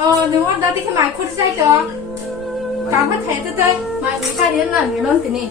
nếu mà đã thì cái máy khôi sai cho cảm thấy thế thôi máy sai đến là người lớn thì nè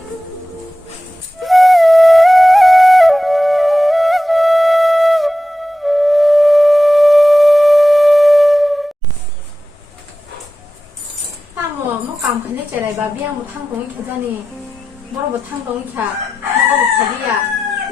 뭐 감 근데 제가 바비야 뭐 탕동이 계산이 뭐로 뭐 탕동이 캬 뭐가 뭐 다리야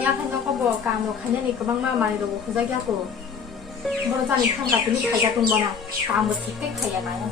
야 한정 거뭐 감뭐 간연히 그방마 많이 도고 그자기 하고 뭐로 자니 탕 같으니 가야 동거나 감뭐 틱틱 가야 나요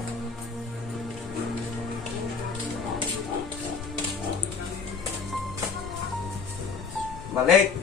Malik,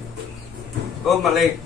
cô Malik,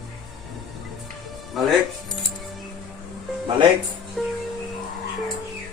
Malik, Malik,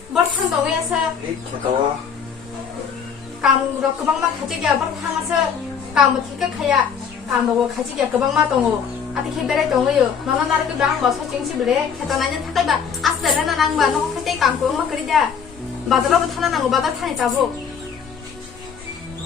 뭐 탕동이어서 đi cho tôi. 감으로 그방마 가지기야 뭐 탕어서 감뭐 틱틱 가야 감뭐 가지기야 그방마 동고 아티케 베레 동어요 너는 나를 그방 뭐 소칭시를 해 캐터나는 타다가 아스레나 낭바 너 그때 감고 뭐 그러자 바다로 타나나고 바다 타니 잡고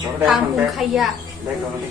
Nó đây con 감고 bé, 가야 đây con đi.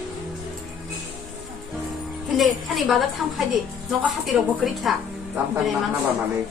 근데 타니 바다 탕파지 너가 하디로 뭐 그렇게 Tắm tắm tắm nó vào mà đi.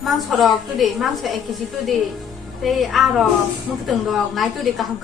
망설어 뚜디 망설 애기지 뚜디 내 알아 뭐 그런 거 나이 뚜디 까함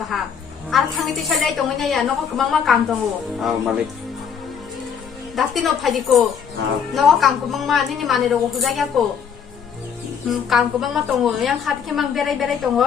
알아 탕이 뛰셔야 동원이야 야 너가 그만만 감동고 Malik, 낙디 너 파지고 너가 감 그만만 니니 만이라고 그자기하고 감 그만만 동고 그냥 카드키만 베레 동고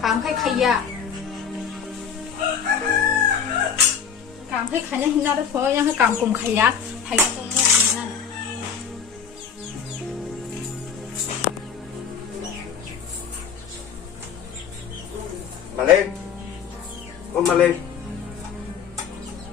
감 칼칼이야 감 칼칼이야 힘나를 더 그냥 감 곰칼이야 발가 동고 그냥 Malik, cô Malik,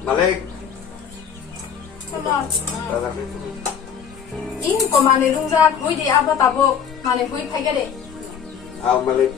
Malik, 그만 ra đi. 잉 꼬마네 동자 거기 아빠 따보 만에 거기 팔게래 Malik,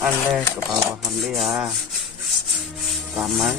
ăn đây cái bao vào hầm đi à, cảm mán,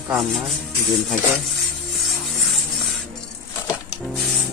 điền phải cái,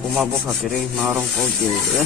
bố mà bố phải cái đi, mà rong câu gì nữa,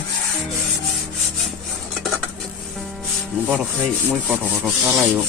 muốn bao được hay, muốn có đồ cá lại rồi,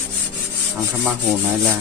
ăn khăm ma hồ này là,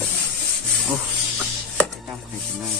cái cam hay thế này,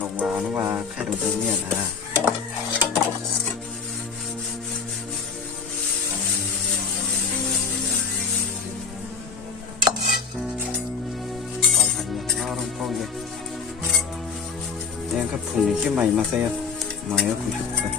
đồng vào nó và khai đầu tư miền à. Yang cái phùng này cái mày mà xe mày ở khu vực này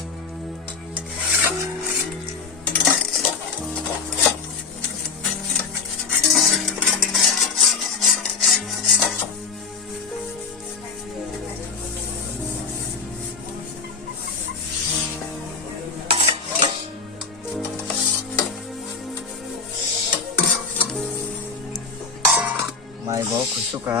mày bố khu xúc à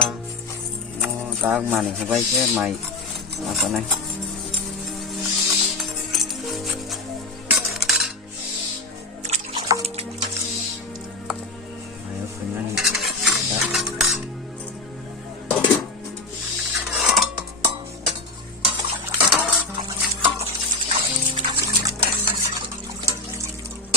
nó ta mà này phải bay cái mày ở chỗ này mày ở phần này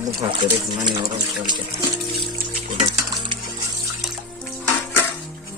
buka dari mana orang kerja udah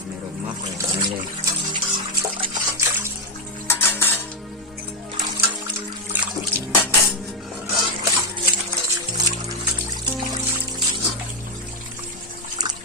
ini rumah ya ini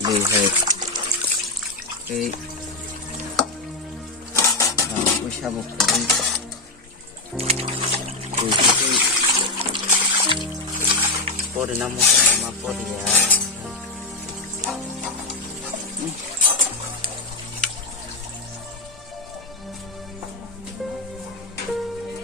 lihat aku sabuk ini Pode namorar uma pode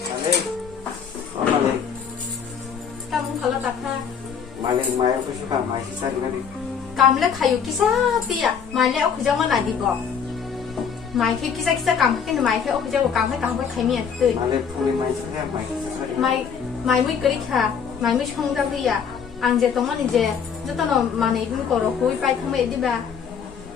Malik, Malik. Kamu kalau tak Malik, Maya aku suka Maya sisa gini. Kamu le kayu kisah tiya, Maya aku jangan nadi go. Maya kisah kamu kan Maya aku jangan kamu kami itu. Malik, puli Maya sisa Maya sisa. Maya mui kerja, Maya mui chong dah dia. 앙제 동안 이제 저도 많이 입은 거로 고이 빠이 통에 이디바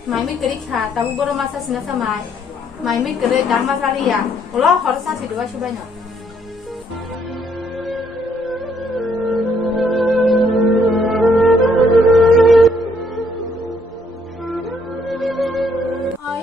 마이미 그리 카 따부 보러 마사 지나사 마이미 그래 남마살이야 올라 허러 사지 누가 슈바냐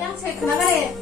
양세 그나가래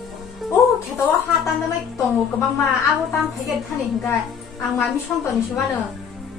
오 개도와 하단다면 동호 그방마 아고 땀 되게 타니까 ang 마미 성도니 슈바는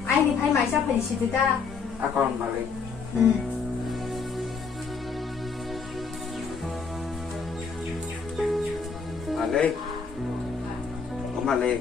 아이니 파이 마이샤 파지 시드다 Akon balik. Balik. Balik.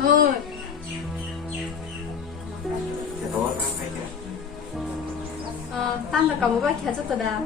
어 Ito na kaya. 땀을 까보바 켜졌다 나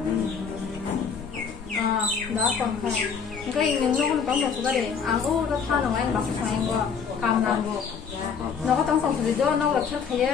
còn cái những lúc nó có một cái ăn uống nó tha nó anh bác sĩ anh qua cam làm bộ nó có tấm phòng xử lý nó là trước thấy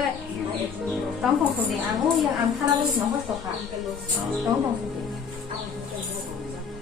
tấm phòng xử lý ăn uống nhưng ăn tha nó nó hết sạch tấm phòng xử lý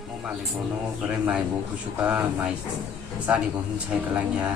Mo balik mo no kare mai bo kusuka mai sadi ko hunchai kalangya.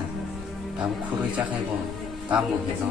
Tam khuru chakai bo tam mo hedo.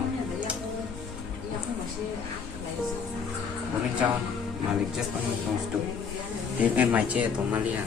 Boleh cawan malik just pang stu. Dia mai che to malia.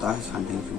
Ta sản thành chú.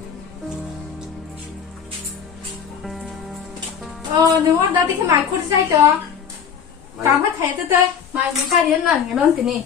nếu mà đã thì cái máy khuất dây cho cảm thấy thế tới máy bị cái đến lần cái đơn thì nè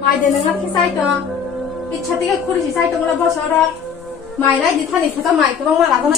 máy đến nó cái dây cho cái chặt cái khuất dây cho nó bao giờ đó máy này thì thay thì cái máy cái bông mà làm nó